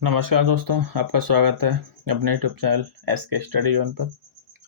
नमस्कार दोस्तों, आपका स्वागत है अपने YouTube channel SK study zone पर।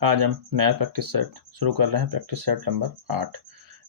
आज हम नया प्रैक्टिस सेट शुरू कर रहे हैं, प्रैक्टिस सेट नंबर 8।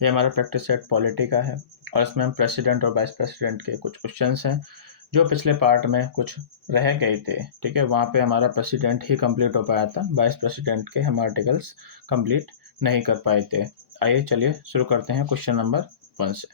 ये हमारा प्रैक्टिस सेट पॉलिटी का है और इसमें हम प्रेसिडेंट और वाइस प्रेसिडेंट के कुछ क्वेश्चंस हैं जो पिछले पार्ट में कुछ रह गए थे। ठीक है, वहाँ पे हमारा प्रेसिडेंट ही कंप्लीट हो पाया था, वाइस प्रेसिडेंट के हम आर्टिकल्स कंप्लीट नहीं कर पाए थे। आइए चलिए शुरू करते हैं क्वेश्चन नंबर 1 से।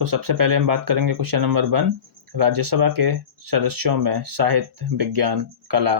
तो सबसे पहले हम बात करेंगे क्वेश्चन नंबर 1। राज्यसभा के सदस्यों में साहित्य, विज्ञान, कला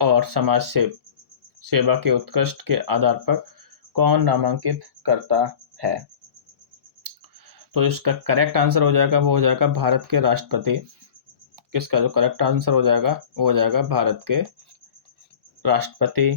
और समाज सेवा के उत्कृष्ट के आधार पर कौन नामांकित करता है? तो इसका करेक्ट आंसर हो जाएगा, वो हो जाएगा भारत के राष्ट्रपति। किसका जो करेक्ट आंसर हो जाएगा वो हो जाएगा भारत के राष्ट्रपति।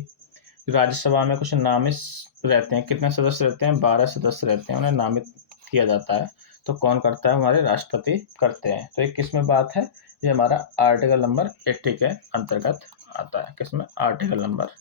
राज्यसभा में कुछ नामित रहते हैं, कितने सदस्य रहते हैं? 12 सदस्य रहते हैं, उन्हें नामित किया जाता है। तो कौन करता है? हमारे राष्ट्रपति करते हैं। तो ये किस में बात है? ये हमारा आर्टिकल नंबर 80 के अंतर्गत आता है। किसमें? आर्टिकल नंबर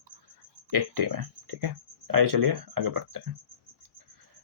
80 में। ठीक है, आइए चलिए आगे बढ़ते हैं।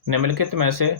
निम्नलिखित में से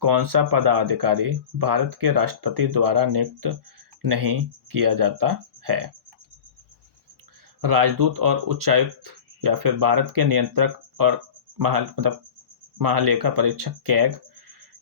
कौन सा पदाधिकारी भारत के राष्ट्रपति द्वारा नियुक्त नहीं किया जाता है? राजदूत और उच्चायुक्त, या फिर भारत के नियंत्रक और महालेखा परीक्षक कैग,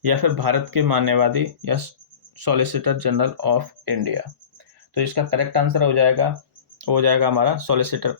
या फिर भारत के मान्यवादी या सॉलिसिटर जनरल ऑफ इंडिया। तो इसका करेक्ट आंसर हो जाएगा हमारा solicitor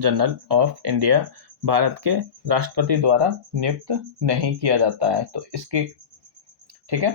general of India. Bharat के राष्ट्रपति द्वारा नियुक्त नहीं किया जाता है। तो इसकी ठीक है,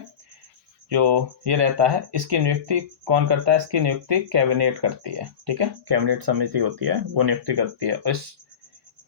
जो ये रहता है, इसकी नियुक्ति कौन करता है? इसकी नियुक्ति कैबिनेट करती है। ठीक है, कैबिनेट समिति होती है, वो नियुक्ति करती है। और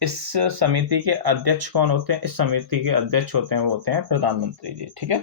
इस समिति के अध्यक्ष कौन होते हैं? इस समिति के अध्यक्ष होते हैं, वो होते हैं प्रधानमंत्री जी। ठीक है,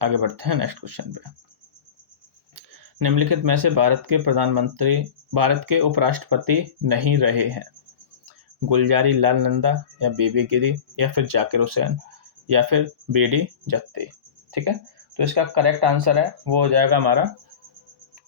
आगे बढ़ते हैं नेक्स्ट क्वेश्चन पे। निम्नलिखित में से भारत के उपराष्ट्रपति नहीं रहे हैं? गुलजारी लाल नंदा, या बीबी गिरी, या फिर जाकिर हुसैन, या फिर बीडी जत्ती। ठीक है, तो इसका करेक्ट आंसर है वो हो जाएगा हमारा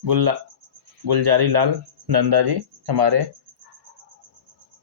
गुलजारी लाल नंदा जी हमारे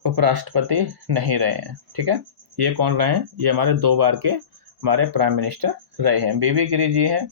उपराष्ट्रपति नहीं रहे हैं। ठीक है, ये कौन रहे हैं? ये हमारे 2 बार के हमारे प्राइम मिनिस्टर रहे हैं। बीबी गिरी जी हैं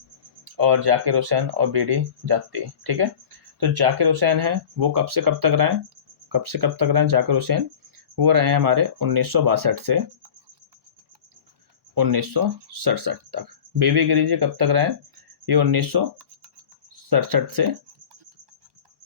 और जाकिर हुसैन और बीडी जत्ती। ठीक है, तो जाकिर हुसैन है वो कब से कब तक रहे? जाकिर हुसैन वो रहे हैं हमारे 1962 से 1967 तक। बीबी गिरी जी कब तक रहे? ये 1967 से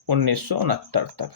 1969 तक।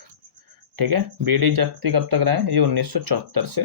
ठीक है, बीडी जत्ती कब तक रहे? ये 1974 से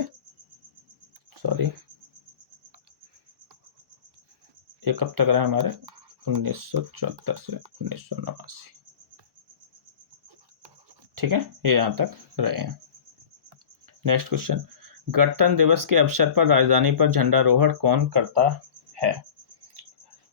ये कब तक रहे हमारे? 1974 से 1989। ठीक है, ये यहाँ तक रहे हैं। नेक्स्ट क्वेश्चन, गणतंत्र दिवस के अवसर पर राजधानी पर झंडारोहण कौन करता है?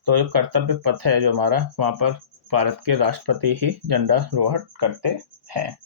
तो जो कर्तव्य पथ है जो हमारा, वहाँ पर भारत के राष्ट्रपति ही झंडारोहण करते हैं।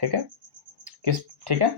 ठीक है, ठीक है।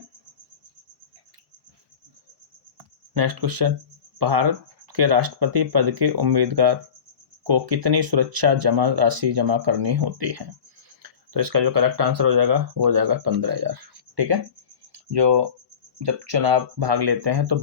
नेक्स्ट क्वेश्चन, भारत के राष्ट्रपति पद के उम्मीदवार को कितनी सुरक्षा जमा राशि जमा करनी होती है? तो इसका जो करेक्ट आंसर हो जाएगा वो हो जाएगा 15,000। ठीक है, जो जब चुनाव भाग लेते हैं तो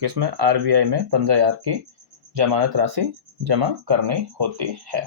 किसमें? RBI में 15,000 की जमानत राशि जमा करनी होती है।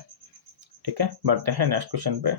ठीक है, बढ़ते हैं नेक्स्ट क्वेश्चन पे।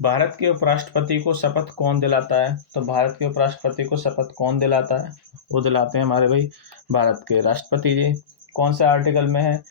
भारत के उपराष्ट्रपति को शपथ कौन दिलाता है? तो भारत के उपराष्ट्रपति को शपथ कौन दिलाता है? वो दिलाते हैं हमारे भाई भारत के राष्ट्रपति जी। कौन से आर्टिकल में है?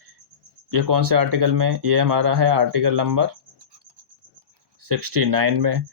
ये कौन से आर्टिकल में? ये हमारा है आर्टिकल नंबर 69 में।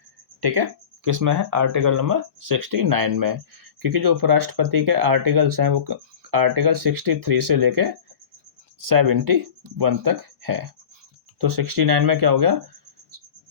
ठीक है, किस में है? आर्टिकल नंबर 69 में। क्योंकि जो उपराष्ट्रपति के आर्टिकल्स हैं वो आर्टिकल 63 से लेके 71 तक है। तो 69 में क्या हो गया?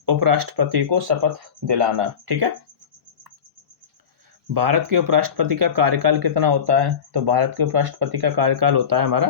उपराष्ट्रपति को शपथ दिलाना। ठीक है, भारत के उपराष्ट्रपति का कार्यकाल कितना होता है? तो भारत के उपराष्ट्रपति का कार्यकाल होता है हमारा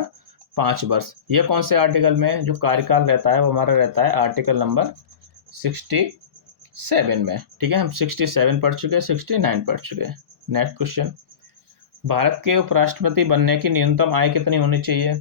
5 वर्ष। ये कौन से आर्टिकल में जो कार्यकाल रहता है वो हमारा रहता है आर्टिकल नंबर 67 में। ठीक है, हम 67 पढ़ चुके हैं, 69 पढ़ चुके हैं। नेक्स्ट क्वेश्चन, भारत के उपराष्ट्रपति बनने की न्यूनतम आय कितनी होनी चाहिए?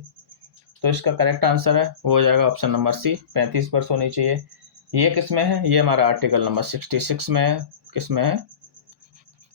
तो इसका करेक्ट आंसर है वो हो जाएगा ऑप्शन नंबर सी, 35 वर्ष होनी चाहिए। ये किस में है? ये हमारा आर्टिकल नंबर 66 में है। किस में है?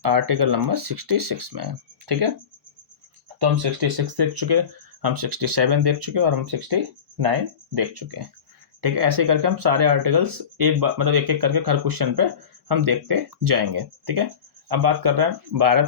आर्टिकल नंबर 66 में है। ठीक है, तो हम 66 देख चुके, हम 67 देख चुके और हम 69 देख चुके हैं। ठीक है। ऐसे करके हम सारे आर्टिकल्स एक बार मतलब एक एक करके हर क्वेश्चन पे हम देखते जाएंगे। ठीक है। अब बात कर रहे हैं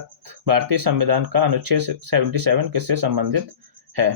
भारतीय संविधान का अनुच्छेद 77 किससे संबंधित है।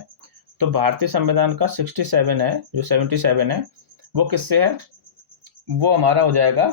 तो भारतीय संविधान का 67 है, जो 77 है वो किससे है, वो हमारा हो जाएगा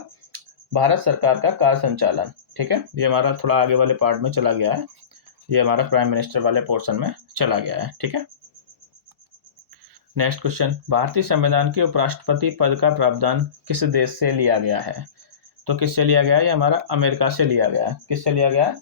भारत सरकार का कार्य संचालन। ठीक है, ये हमारा थोड़ा आगे वाले पार्ट में चला गया है, ये हमारा प्राइम मिनिस्टर वाले पोर्शन में चला गया है। ठीक है। नेक्स्ट क्वेश्चन, भारतीय संविधान के उपराष्ट्रपति पद का प्रावधान किस देश से लिया गया है। तो किससे लिया गया है, ये हमारा अमेरिका से लिया गया है। किससे लिया गया है,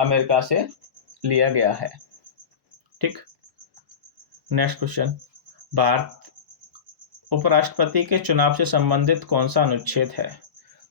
अमेरिका से लिया गया है। ठीक। नेक्स्ट क्वेश्चन, भारत उपराष्ट्रपति के चुनाव से संबंधित कौन सा अनुच्छेद है।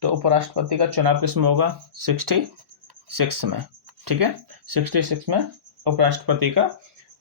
तो उपराष्ट्रपति का चुनाव किस में होगा, 66 में। ठीक है, 66 में उपराष्ट्रपति का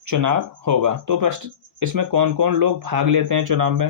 चुनाव होगा। तो इसमें कौन कौन लोग भाग लेते हैं चुनाव में।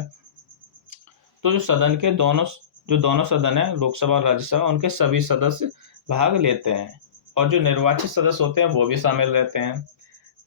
तो जो सदन के दोनों सदन है, लोकसभा और राज्यसभा, उनके सभी सदस्य भाग लेते हैं, और जो निर्वाचित सदस्य होते हैं वो भी शामिल रहते हैं।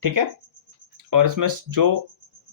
ठीक है। और इसमें जो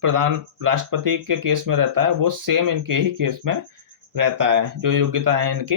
प्रधान राष्ट्रपति के केस में रहता है वो सेम इनके ही केस में रहता है। जो योग्यता है इनकी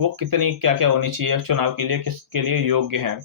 वो कितनी क्या क्या होनी चाहिए चुनाव के लिए, किसके लिए योग्य है।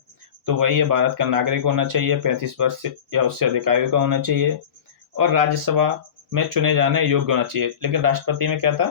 तो वही है, भारत का नागरिक होना चाहिए, 35 वर्ष या उससे अधिक आयु का होना चाहिए, और राज्यसभा में चुने जाने योग्य होना चाहिए। लेकिन राष्ट्रपति में क्या था,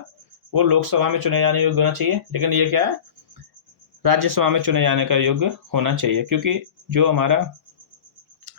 वो लोकसभा में चुने जाने योग्य होना चाहिए, लेकिन ये क्या है, राज्यसभा में चुने जाने का योग्य होना चाहिए। क्योंकि जो हमारा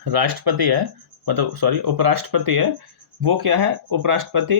राष्ट्रपति है, मतलब सॉरी उपराष्ट्रपति है, वो क्या है, उपराष्ट्रपति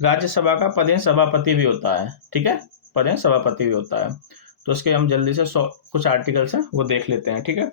राज्यसभा का पदेन सभापति भी होता है। ठीक है, पदेन सभापति भी होता है। तो उसके हम जल्दी से कुछ आर्टिकल्स हैं वो देख लेते हैं। ठीक है।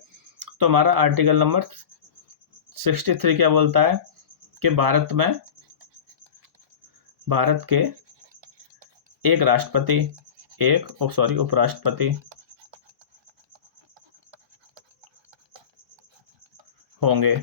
तो हमारा आर्टिकल नंबर 63 क्या बोलता है कि भारत के एक उपराष्ट्रपति होंगे।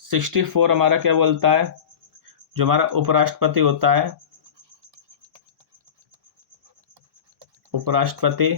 64 हमारा क्या बोलता है, जो हमारा उपराष्ट्रपति होता है, उपराष्ट्रपति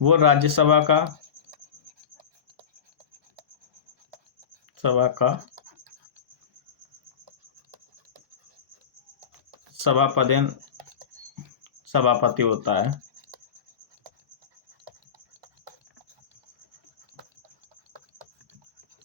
वो राज्यसभा का सभापति होता है।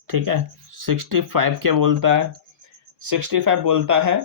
ठीक है। 65 क्या बोलता है, 65 बोलता है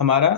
हमारा,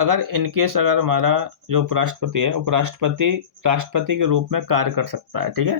अगर इनकेस अगर हमारा जो उपराष्ट्रपति है, उपराष्ट्रपति राष्ट्रपति के रूप में कार्य कर सकता है। ठीक है,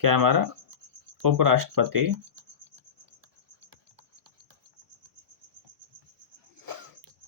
क्या हमारा उपराष्ट्रपति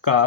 का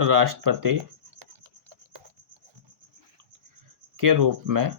राष्ट्रपति के रूप में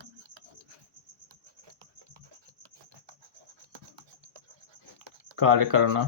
कार्य करना।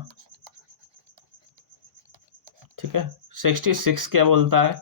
ठीक है। 66 क्या बोलता है,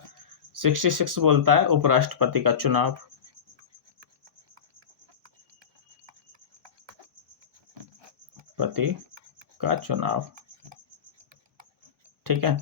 66 बोलता है उपराष्ट्रपति का चुनाव। ठीक है।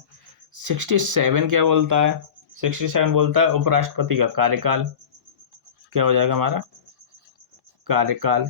67 क्या बोलता है, 67 बोलता है उपराष्ट्रपति का कार्यकाल। क्या हो जाएगा हमारा, कार्यकाल।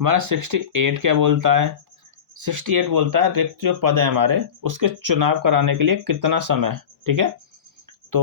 हमारा 68 क्या बोलता है, 68 बोलता है रिक्त जो पद है हमारे उसके चुनाव कराने के लिए कितना समय। ठीक है, तो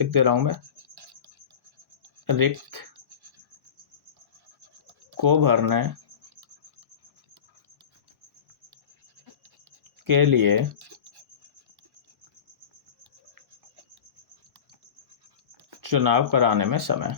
लिख दे रहा हूं मैं, रिक्त को भरने के लिए चुनाव कराने में समय।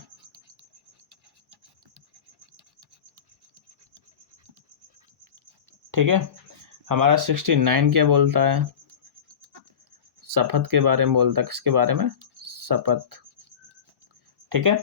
ठीक है। हमारा 69 क्या बोलता है, शपथ के बारे में बोलता है। किसके बारे में, शपथ। ठीक है।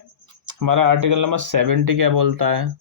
हमारा आर्टिकल नंबर 70 क्या बोलता है,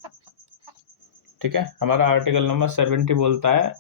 ठीक है, हमारा आर्टिकल नंबर 70 बोलता है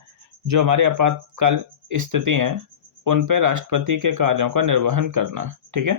जो हमारी आपातकाल स्थिति है उन पर राष्ट्रपति के कार्यों का निर्वहन करना। ठीक है,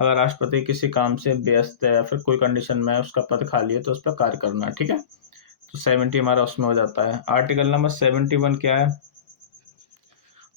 अगर राष्ट्रपति किसी काम से व्यस्त है या फिर कोई कंडीशन में उसका पद खाली है तो उस पर कार्य करना। ठीक है, तो 70 हमारा उसमें हो जाता है। आर्टिकल नंबर 71 क्या है,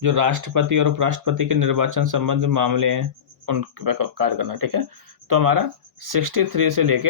जो राष्ट्रपति और उपराष्ट्रपति के निर्वाचन संबंधी मामले हैं उन पर कार्य करना। ठीक है, तो हमारा 63 से लेके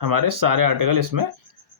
हमारे सारे आर्टिकल इसमें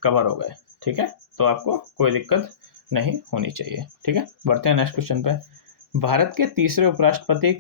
कवर हो गए। ठीक है, तो आपको कोई दिक्कत नहीं होनी चाहिए। ठीक है, बढ़ते हैं नेक्स्ट क्वेश्चन पे। भारत के तीसरे उपराष्ट्रपति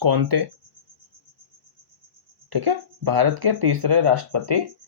कौन थे? ठीक है, भारत के तीसरे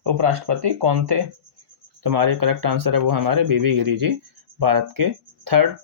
उपराष्ट्रपति कौन थे? तो हमारे करेक्ट आंसर है वो हमारे बीबी गिरी जी भारत के थर्ड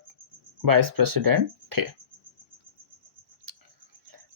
वाइस प्रेसिडेंट थे।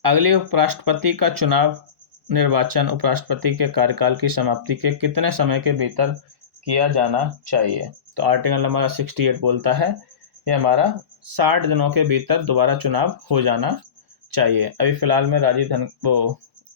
अगले उपराष्ट्रपति का चुनाव निर्वाचन उपराष्ट्रपति के कार्यकाल की समाप्ति के कितने समय के भीतर किया जाना चाहिए? तो आर्टिकल नंबर 68 बोलता है ये हमारा 60 दिनों के भीतर दोबारा चुनाव हो जाना चाहिए। अभी फिलहाल में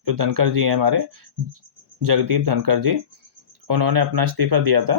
जो धनखड़ जी हैं हमारे, जगदीप धनखड़ जी, उन्होंने अपना इस्तीफा दिया था,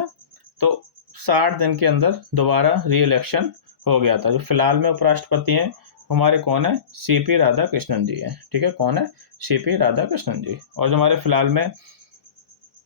तो 60 दिन के अंदर दोबारा री इलेक्शन हो गया था। जो फिलहाल में उपराष्ट्रपति हैं हमारे कौन है? सीपी राधाकृष्णन जी हैं। ठीक है, कौन है? सीपी राधाकृष्णन जी। और जो हमारे फिलहाल में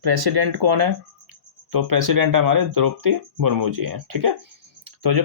प्रेसिडेंट कौन है? तो प्रेसिडेंट हमारे द्रौपदी मुर्मू जी हैं। ठीक है, तो जो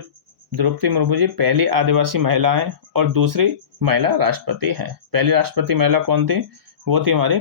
द्रौपदी मुर्मू जी पहली आदिवासी महिला हैं और दूसरी महिला राष्ट्रपति हैं। पहली राष्ट्रपति महिला कौन थी? वो थी हमारी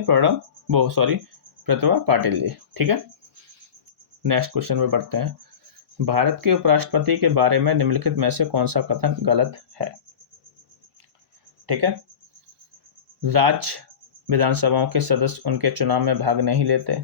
प्रतिभा पाटिल जी। ठीक है, नेक्स्ट क्वेश्चन में बढ़ते हैं। भारत के उपराष्ट्रपति के बारे में निम्नलिखित में से कौन सा कथन गलत है? ठीक है, राज्य विधानसभाओं के सदस्य उनके चुनाव में भाग नहीं लेते।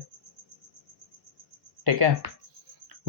ठीक है,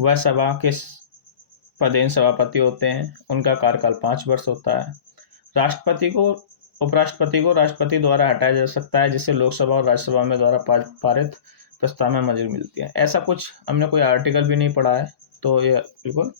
वह सभा के पदेन सभापति होते हैं, उनका कार्यकाल 5 वर्ष होता है। उपराष्ट्रपति को राष्ट्रपति द्वारा हटाया जा सकता है, जिससे लोकसभा और राज्यसभा में द्वारा पारित प्रस्ताव में मंजूरी मिलती है। ऐसा कुछ हमने कोई आर्टिकल भी नहीं पढ़ा है, तो ये बिल्कुल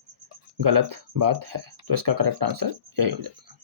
गलत बात है। तो इसका करेक्ट आंसर यही हो जाएगा।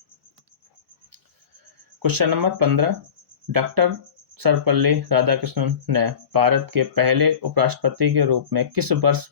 Question number 15, doctor Sarvepalli Radhakrishnan ने भारत के पहले उपराष्ट्रपति के रूप में किस वर्ष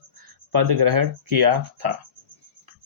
पद ग्रहण किया था?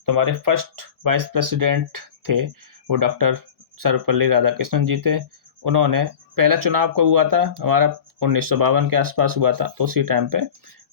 तो हमारे फर्स्ट वाइस प्रेसिडेंट थे वो डॉक्टर सर्वपल्ली राधाकृष्णन जी थे। उन्होंने पहला चुनाव कब हुआ था? हमारा 1952 के आसपास हुआ था, तो उसी टाइम पे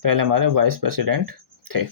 पहले हमारे वाइस प्रेसिडेंट थे।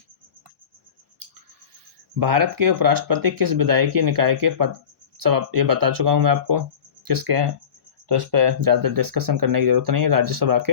भारत के उपराष्ट्रपति किस विधायकी निकाय के पद, सब ये बता चुका हूं मैं आपको किसके हैं, तो इस पर ज़्यादा डिस्कशन करने की जरूरत नहीं है। राज्यसभा के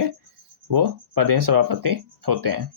वो पदेन सभापति होते हैं।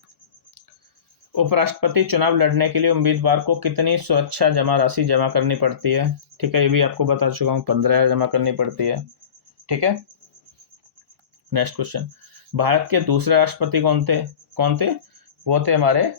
उपराष्ट्रपति चुनाव लड़ने के लिए उम्मीदवार को कितनी सुरक्षा जमा राशि जमा करनी पड़ती है? ठीक है, ये भी आपको बता चुका हूँ, 15,000 जमा करनी पड़ती है। ठीक है, नेक्स्ट क्वेश्चन, भारत के दूसरे राष्ट्रपति कौन थे? वो थे हमारे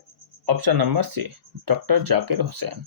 option number C, doctor Zakir Hussain.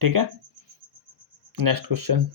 ठीक है, नेक्स्ट क्वेश्चन,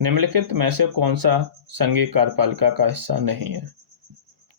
निम्नलिखित में से कौन सा संघीय कार्यपालिका का हिस्सा नहीं है?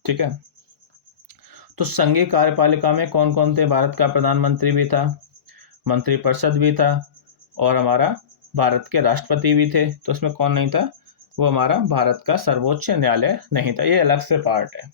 ठीक है, तो संघीय कार्यपालिका में कौन कौन थे? भारत का प्रधानमंत्री भी था, मंत्रिपरिषद भी था, और हमारा भारत के राष्ट्रपति भी थे। तो इसमें कौन नहीं था? वो हमारा भारत का सर्वोच्च न्यायालय नहीं था, ये अलग से पार्ट है।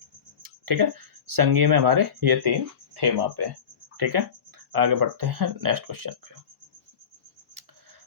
ठीक है, संघीय में हमारे ये 3 थे वहां पे। ठीक है, आगे बढ़ते हैं नेक्स्ट क्वेश्चन पे।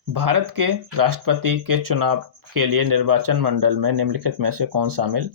भारत के राष्ट्रपति के चुनाव के लिए निर्वाचन मंडल में निम्नलिखित में से कौन शामिल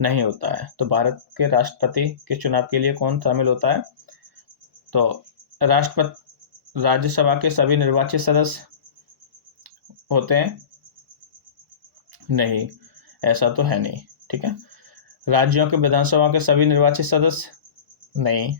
नहीं होता है? तो भारत के राष्ट्रपति के चुनाव के लिए कौन शामिल होता है? तो राज्यसभा के सभी निर्वाचित सदस्य होते हैं? नहीं, ऐसा तो है नहीं। ठीक है, राज्यों के विधानसभा के सभी निर्वाचित सदस्य? नहीं।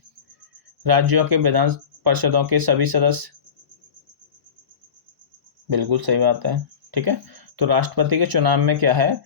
राज्यों के विधान परिषदों के सभी सदस्य? बिल्कुल सही बात है। ठीक है, तो राष्ट्रपति के चुनाव में क्या है,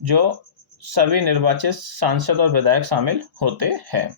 जो सभी निर्वाचित सांसद और विधायक शामिल होते हैं।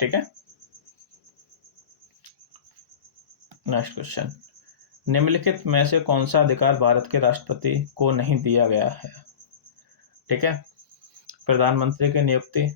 ठीक है, नेक्स्ट क्वेश्चन, निम्नलिखित में से कौन सा अधिकार भारत के राष्ट्रपति को नहीं दिया गया है? ठीक है, प्रधानमंत्री की नियुक्ति,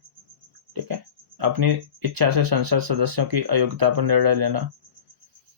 ठीक है, अपनी इच्छा से संसद सदस्यों की अयोग्यता पर निर्णय लेना,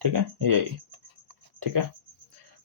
ठीक है, यही। ठीक है,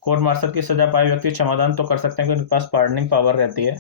कोर्ट मार्शल की सजा पाए व्यक्ति क्षमादान तो कर सकते हैं, क्योंकि उनके पास पार्डनिंग पावर रहती है।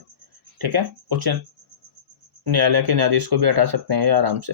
ठीक है, उच्च न्यायालय के न्यायाधीश को भी हटा सकते हैं ये आराम से।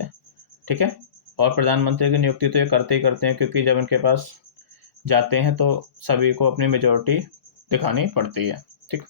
ठीक है, और प्रधानमंत्री की नियुक्ति तो ये करते ही करते हैं, क्योंकि जब इनके पास जाते हैं तो सभी को अपनी मेजोरिटी दिखानी पड़ती है। ठीक,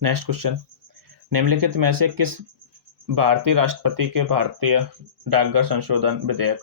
नेक्स्ट क्वेश्चन, निम्नलिखित में से किस भारतीय राष्ट्रपति के भारतीय डाकघर संशोधन विधेयक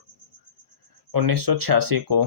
1986 को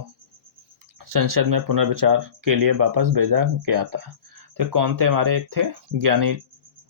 संसद में पुनर्विचार के लिए वापस भेजा गया था? तो कौन थे हमारे? एक थे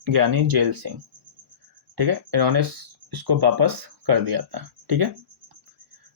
ज्ञानी जेल सिंह। ठीक है, इन्होंने इसको वापस कर दिया था। ठीक है,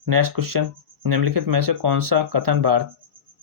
नेक्स्ट क्वेश्चन, निम्नलिखित में से कौन सा कथन भारत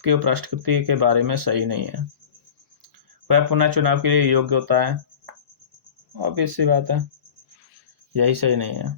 के उपराष्ट्रपति के बारे में सही नहीं है? वह पुनः चुनाव के लिए योग्य होता है। ऑब्वियस सी बात है, यही सही नहीं है।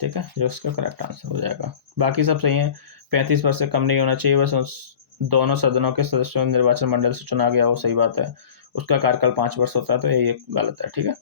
ठीक है, जो उसका करेक्ट आंसर हो जाएगा। बाकी सब सही है। 35 वर्ष से कम नहीं होना चाहिए, बस दोनों सदनों के सदस्यों को निर्वाचन मंडल से चुना गया हो, सही बात है। उसका कार्यकाल 5 वर्ष होता है, तो ये गलत है। ठीक है,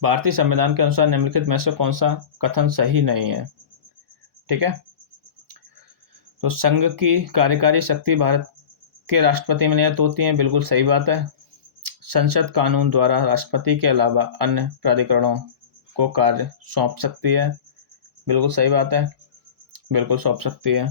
भारतीय संविधान के अनुसार निम्नलिखित में से कौन सा कथन सही नहीं है? ठीक है, तो संघ की कार्यकारी शक्ति भारत के राष्ट्रपति में नियत होती है, बिल्कुल सही बात है। संसद कानून द्वारा राष्ट्रपति के अलावा अन्य प्राधिकरणों को कार्य सौंप सकती है, बिल्कुल सही बात है, बिल्कुल सौंप सकती है।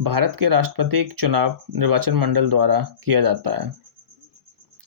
भारत के राष्ट्रपति चुनाव निर्वाचन मंडल द्वारा किया जाता है,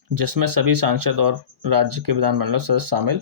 जिसमें सभी सांसद और राज्य के विधानमंडल सदस्य शामिल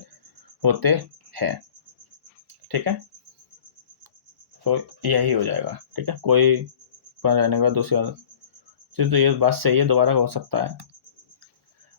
होते हैं। ठीक है, तो यही हो जाएगा। ठीक है, कोई पर रहने का दूसरी तो ये बात सही है, दोबारा हो सकता है।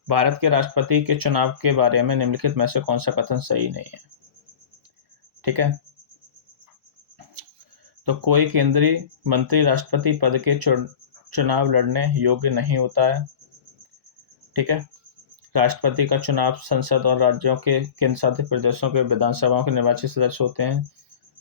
भारत के राष्ट्रपति के चुनाव के बारे में निम्नलिखित में से कौन सा कथन सही नहीं है? ठीक है, तो कोई केंद्रीय मंत्री राष्ट्रपति पद के चुनाव लड़ने योग्य नहीं होता है। ठीक है, राष्ट्रपति का चुनाव संसद और राज्यों के केंद्र शासित प्रदेशों के विधानसभाओं के निर्वाचित सदस्य होते हैं,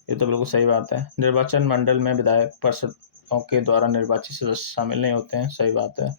ये तो बिल्कुल सही बात है। निर्वाचन मंडल में विधायक परिषदों के द्वारा निर्वाचित सदस्य शामिल नहीं होते हैं, सही बात है।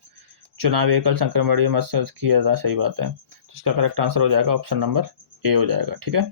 चुनाव एकल संक्रमणीय मत से किया जाता है, सही बात है। तो इसका करेक्ट आंसर हो जाएगा ऑप्शन नंबर ए हो जाएगा। ठीक है,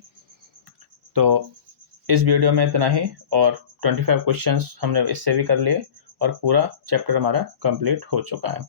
तो इस वीडियो में इतना ही, और 25 क्वेश्चंस हमने इससे भी कर लिए और पूरा चैप्टर हमारा कंप्लीट हो चुका है।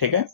ठीक है,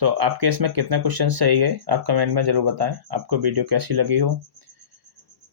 तो आपके इसमें कितने क्वेश्चन सही है आप कमेंट में ज़रूर बताएं। आपको वीडियो कैसी लगी हो,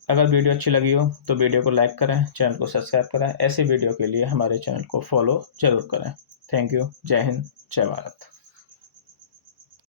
अगर वीडियो अच्छी लगी हो तो वीडियो को लाइक करें, चैनल को सब्सक्राइब करें। ऐसे वीडियो के लिए हमारे चैनल को फॉलो जरूर करें। Thank you. जय हिंद, जय भारत।